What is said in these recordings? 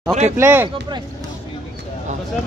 Okay, play.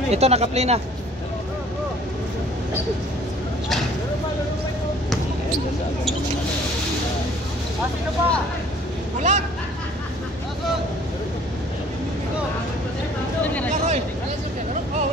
Ito naka-play na. Sino pa? Ulat.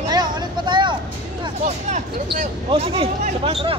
Ayo, ulit pa tayo. Oh, sige. Tara.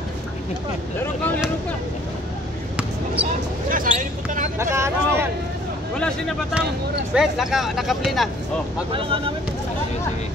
Laro pa. Sayang punta natin. Naka-ano na yan. Wala sinabatang. Bet, naka-play na. Oh. Wala nga namin. Sige.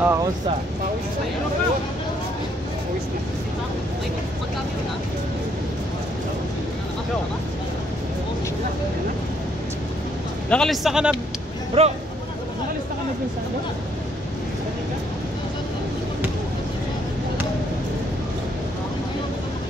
Kamusta? Nakalista ka na, bro. Nakalista ka na dun sa ano?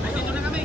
Ay, dito na kami.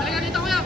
Halika dito, kuya.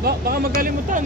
Baka magkalimutan.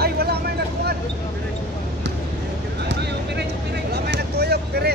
Ay, wala may nagkuhan. Wala may nagtuyok, pere.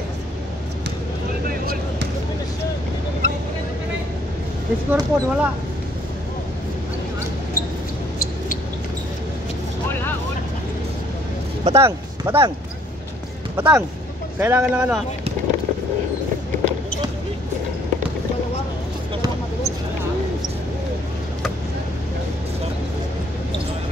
Scoreboard wala. Batang. Kailangan ng ano?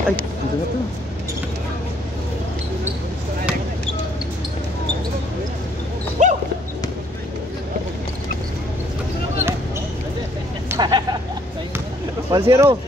Ay, ang ganap na. Pansiro.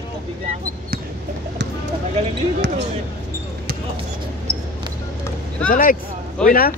Sa Lex, uwi na?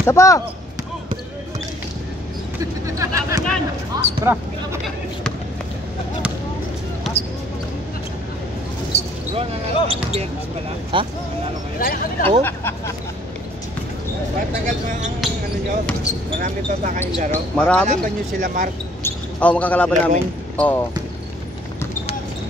Siapa? Tara. Ha? Oo. Matagal pa ang ano nyo? Marami pa ba kayong laro? Marami. Kalaban nyo sila Mark? Oo, makakalaban Sila namin. Oo.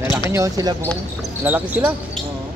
Lalaki nyo sila Bong? Lalaki sila. Oo.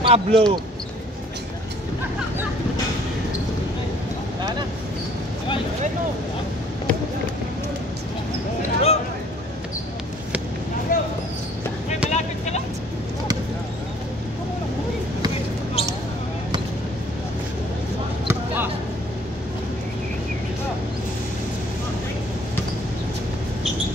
Pablo.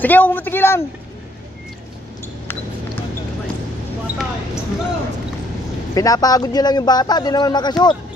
Sige, huwag mo tigilan. Pinapagod nyo lang yung bata, di naman makashoot.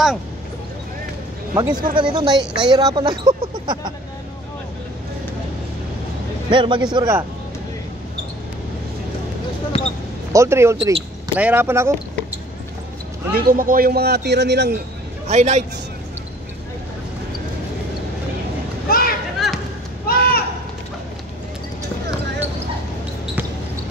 Tang, mag-score ka dito, nahihirapan ako. Mer, mag-score ka. All three. Nahihirapan ako. Hindi ko makuha yung mga tira nilang highlights.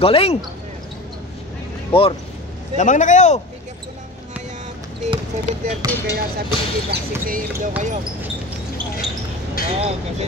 Galing! 4. Lamang na kayo! Pick up ko ng Hayat team 7:30 kaya sabi ni Diba 6 AM daw kayo. Oo, kasi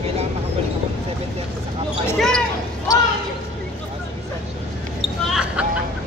kailangan makabalik ako ng 7:30 sa kapal.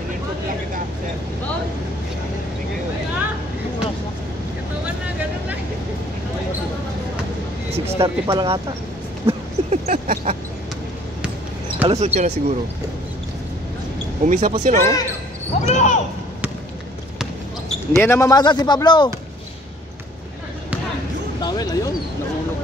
Ininput lang kita, sir. Thank you. 6:30 pa lang ata. Alas 8 na siguro. Umisa pa sila, oh. Pablo! Hindi na mamasa si Pablo. Tawel, ayun. Nahulog.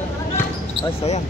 Ay, sayang.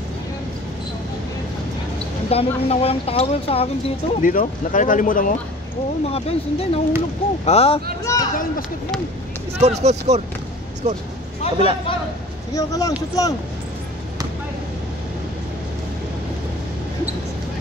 Ang dami kong nawalang towel sa akin dito. Dito? Nakalimutan mo? Oo, mga bench. Hindi, nahulog ko. Ah? Galing basketball. Score. Kabila. Sige, okay lang. Shoot lang.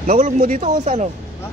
Nahulog mo dito o sa ano? Ha?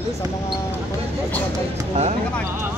Hindi, sa mga... Ah?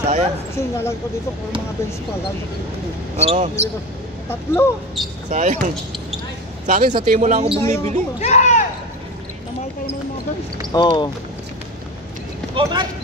Sayang. Kasi nalag ko dito kung mga bench pa. Galing sa Pilipinas. Oo. Tatlo. Sayang. Sa akin, sa Temo lang ako bumibili. Namahal kayo ng mga bench. Oo.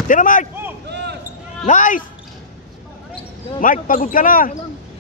Tira, Mark! Nice! Mark, pagod ka na.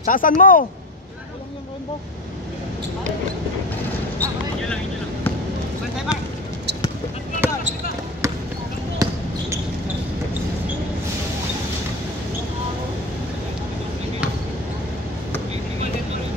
Tasan mo. Walang yung rainbow.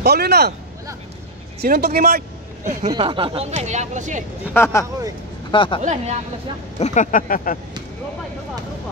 Paulo na. Sinuntok ni Mark. Wala nga, hinayaan ko lang siya eh. Wala, hinayaan ko lang siya. Tropa.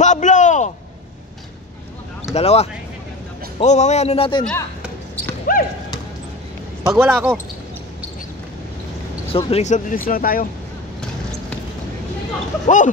Pablo! Dalawa. Oo, mamaya ano natin. Pag wala ako. Soft drinks lang tayo. Oh!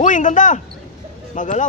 Uy, ang ganda! Magalaw.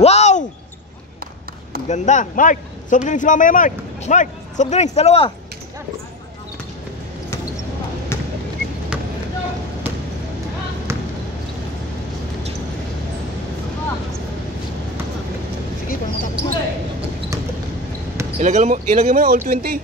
Wow! Ang ganda. Mark, soft drinks mamaya, Mark. Mark, soft drinks, dalawa. Sige, para matapos mo. Ilagay mo na all 20.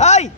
Ay!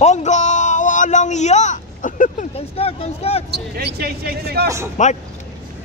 Ongga, walang iya. 10 scores. Change. Mark,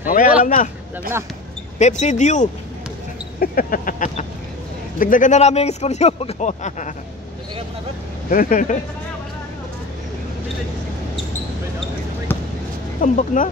mamaya alam na. Pepsi Dew. Dagdagan na namin yung score nyo. Tambak na.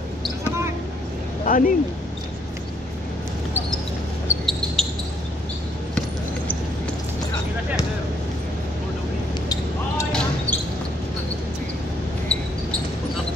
6.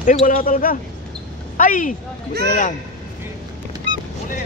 Eh, wala talaga. Ay! Buti na lang. Uli.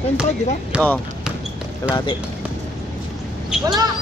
10-5, di ba? Oo. Kalahati. Wala!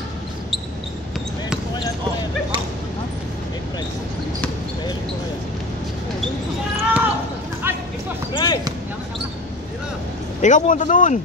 Ikaw pumunta doon.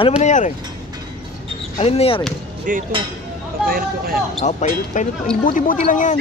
Ano ba nangyari? Ano nangyari? Hindi, ito. Pag-pilot ko kaya. Oh, pilot. Buti-buti lang yan.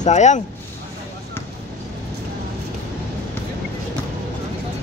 Sayang.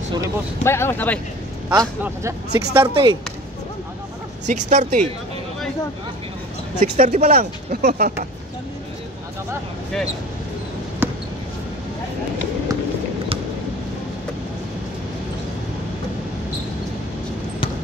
Sorry boss. Bay, ano na bay? Ha? Ano sadya? 6:30. 6:30. 6:30 pa lang. Okay.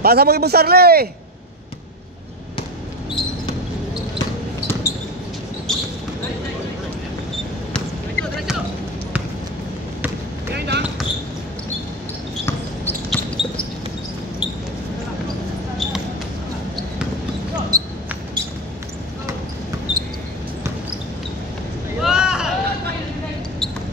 Pasa mo kay Boss Arle.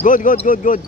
Good, good, good, good.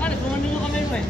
Ano, gumano mo kamay mo eh.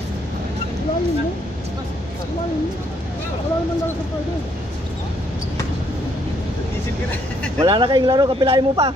Wala na kayong laro, kapilain mo pa.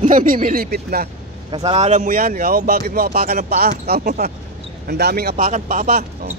Namimilipit na. Kasalanan mo yan. Kamu, bakit mo apakan ng paa? Kamu, ang daming apakan paa pa. Oh.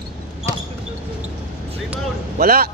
Wala.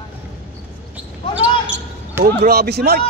Oh, grabe si Mark.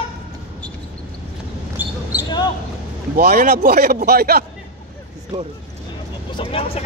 Buhaya na, buhaya, buhaya. Score.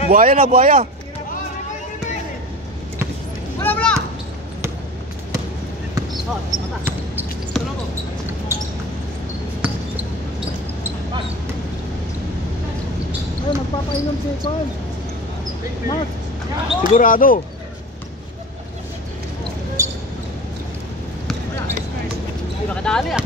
Buhaya na, buhaya. Ay, magpapainom si Juan. Mark. Sigurado. Hindi ba kadali ah?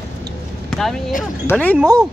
Daming iron. Dalhin mo.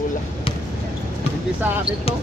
Mula. Hindi sa akin to.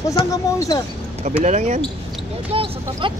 Pasang ka mo isa? Kabila lang yan. Dito, sa tapat.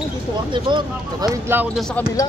Oh, dito ang tibor. Tatawid lang ako dyan sa kabila.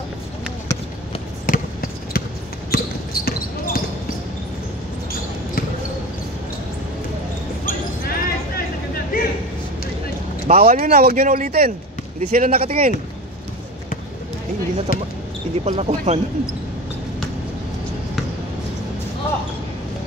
Bawal yun na, huwag nyo na ulitin. Hindi sila nakatingin. Eh, hindi na tama. Hindi pala nakuha nun.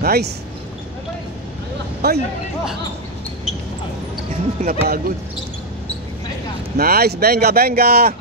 Nice. Ay. Napagod. Nice, benga, benga.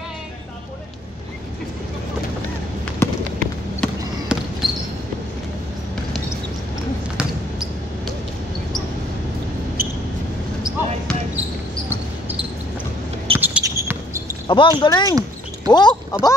Aba, ang galing! Oh, aba!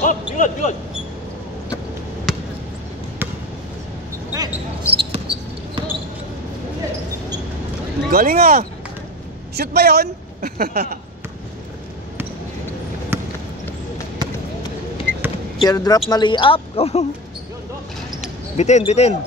Oh, good, good. Galing ah! Shoot ba yun? Teardrop na lay-up. Bitin, bitin.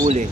Huli.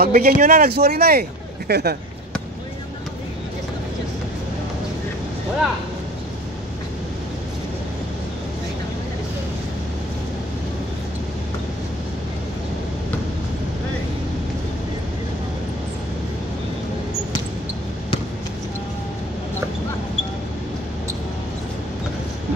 Pagbigyan nyo na, nagsorry na eh. Wala.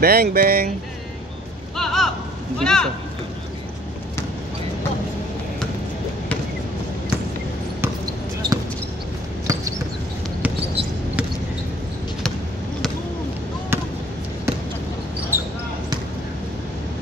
Bang, bang. Hindi bisa.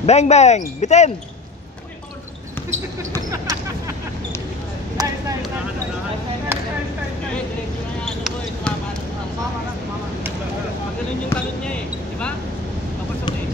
Bang, bang. Bitin. Ganun yung talon niya eh, di ba? Papasok eh.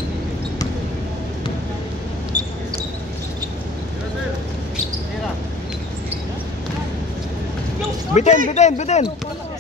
Bitin, bitin, bitin.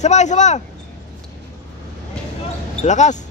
Sabay, sabay. Lakas.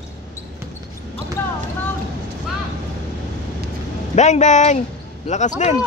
Bang, bang. Lakas din.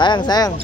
Sayang, sayang.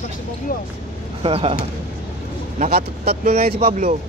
tatlo na yun si Pablo.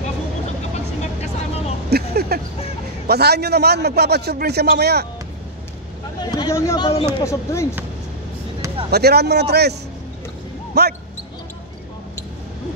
Mabubusog kapag si Mark kasama mo. Pasahan nyo naman, magpapasoft drinks siya mamaya. Ibigyan niya para magpa-soft drinks. Patirahan mo ng 3. Mark!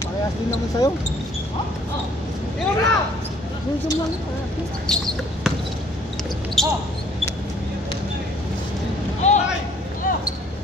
Parehas din naman sa'yo. Inom na! Gutom lang.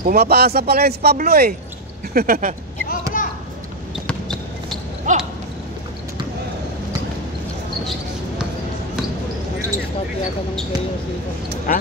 Pumapasa pala yun si Pablo eh. Start yata ng players dito. Ha?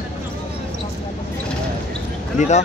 Dito?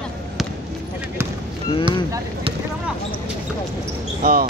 Oo.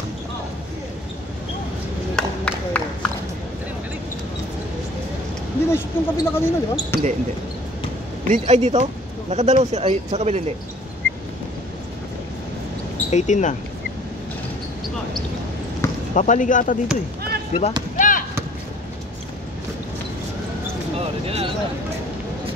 Hindi na shoot yung kabila kanina, di ba? Hindi. Ay, dito? Nakadalaw siya. Ay, sa kabila hindi. 18 na. Papaliga ata dito eh. Di ba?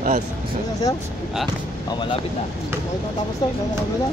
As. Ano na siya? Ha? Oh, malapit na. Bakit matapos to? Kaya na kabila.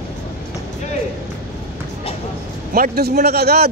Mark, dus mo na kagad.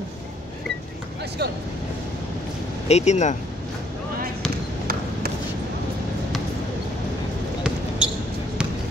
18 na.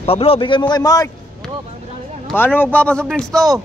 Pablo, bigay mo kay Mark. Paano magpapasok drinks to?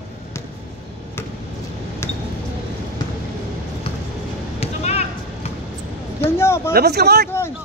Bigyan niyo. para Labas ka, Mark! magpa-soft drinks.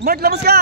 Mark, labas ka!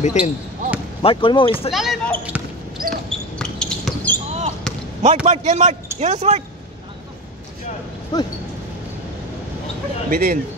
Bitin. Mark, call mo. Mark, yan Mark! Yan si Mark! Uy, Bitin.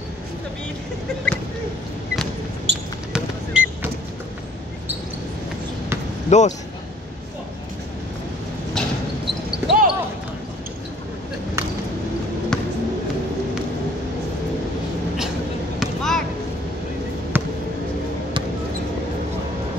Dos.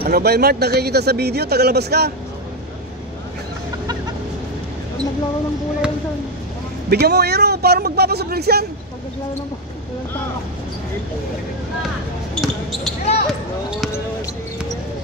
Ano ba yun, Mark? Nakikita sa video, tagalabas ka. pag naglaro ng bola yan saan? Bigyan mo, Ero, para magpapasok drinks yan. Pag naglaro ng walang tama.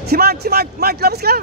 Si Mark, labas ka.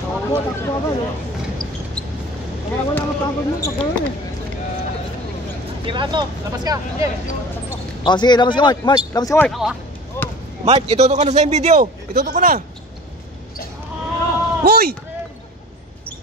Takbo agad eh. Wala mapagod mo pag gano'n eh. Tirato, labas ka. Oh, sige, labas ka, Mark. Labas ka, Mark. Mark, itutok ka na sa yung video. Itutok ko na. Hoy!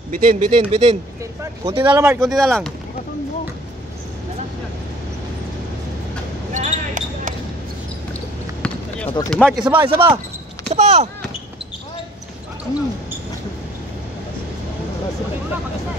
Bitin. Kunti na lang, Mark, kunti na lang. Bakasan mo. Mark, isa pa.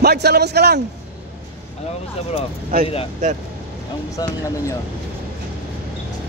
Mark, sa labas ka lang. Ano kamusta bro? Ay, ter. Ang saan ano nyo?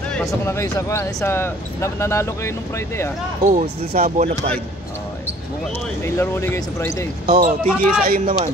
Pasok na kayo nanalo kayo nung Friday ah. Oo, sa Bonafide. May laro ulit kayo sa Friday. Oo, TGS Ayim naman.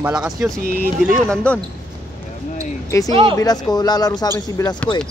Malakas yun, si Dilio nandun. Kaya nga eh. Eh si Velasco, lalaro sa amin si Velasco eh.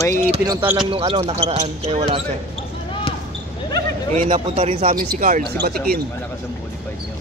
May pinunta lang nung nakaraan, kaya wala siya. Eh napunta rin sa amin si Carl, si Batikin. Malakas ang qualified nyo.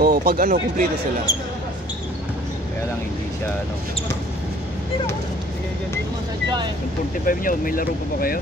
Oo, pag kumpleto sila. Kaya lang hindi siya Yung 45 nyo, may laro pa ba kayo?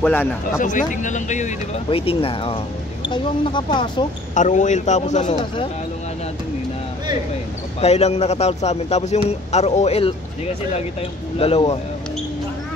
Wala na. So Tapos na? waiting na lang kayo eh, di ba? Waiting na, oo. Kayo ang nakapasok. ROL tapos Una sila, sir. Talo nga natin eh, nakapasok. Kayo lang nakatawag sa amin. Tapos yung ROL, Hindi kasi lagi tayong kulang. Dalawa. Kaya kung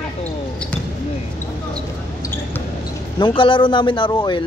ito, nung kalaro namin ROL,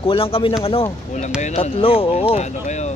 kulang kami ng kulang kayo na. Tatlo, oo. Natalo kayo.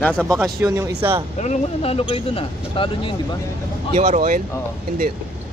nasa bakasyon yung isa. Pero alam mo nanalo kayo dun ah. Natalo nyo yun, di ba? Yung ROL? Oo. Hindi.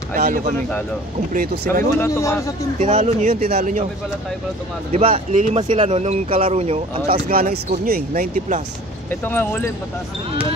Ay, Talo hindi kami. Talo. Kumpleto sila. Kami Ano wala nangyayari sa team ko? Tinalo nyo yun, tinalo nyo. Kami pala tayo pala tumalo. Di ba, lilima sila no, nung kalaro nyo, ang Oo, taas lilima. nga ng score nyo 90 plus. Ito nga huli, mataas din. 100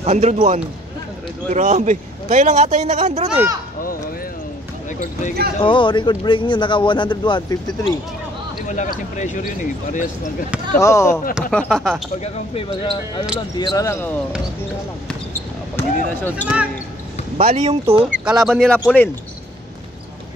na 101. doon. 101. Grabe. Kayo lang ata yung naka 100 eh. Oo, kami record breaking daw. Oo, record breaking yun, naka 101, 53. Hindi, wala kasing pressure yun eh. Parehas mag... Oo. Pagkakampi, basta ano lang, tira lang. Oh. Tira lang. Pag hindi na shot, Bali yung 2, kalaban nila Pulin.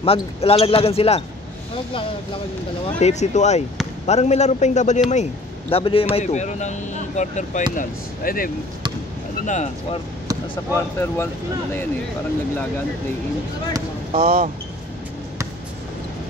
Maglalaglagan sila. Naglawan yung dalawa. TFC2I. Parang may laro pa yung WMI. WMI 2. Pero ng quarterfinals. Ay di, ano na, sa quarter 1 na yan eh. Parang naglagan, play-in. Oo.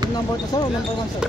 Yung number 2 sir, number 1 sir.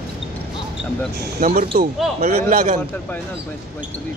Number 2. Number 2. Malaglagan. Quarter final, pwede to be.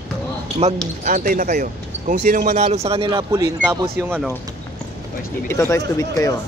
Mag-antay na kayo. Kung sinong manalo sa kanila pulin, tapos yung ano, ito tries to beat kayo.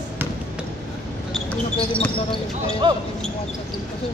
Hindi na pwede maglaro yung kasi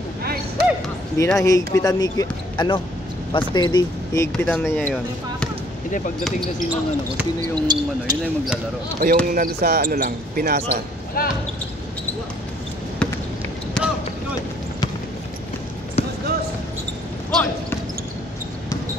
Hindi na, hihigpitan ni, pa-steady. Hihigpitan na niya yon. Hindi, pagdating kasi ng ano, kung sino yung ano, yun na yung maglalaro. O yung nandun sa ano lang, pinasa.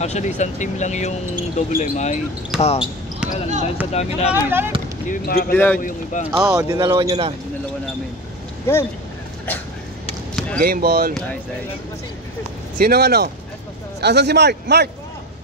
Actually, isang team lang yung WMI. Ah. Kaya lang, dahil sa dami namin, hindi makakalaro yung iba. Oo, dinalawan nyo na. Dinalawa namin. game. Game ball. Nice, nice. Sinong ano? Asan si Mark? Mark!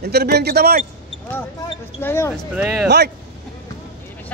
Interviewin kita, Mark! Best player. Best player. Mark!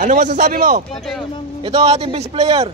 Ano masasabi mo? Ito ang ating best player.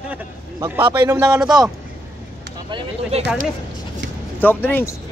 Magpapainom ng ano to? Soft drinks.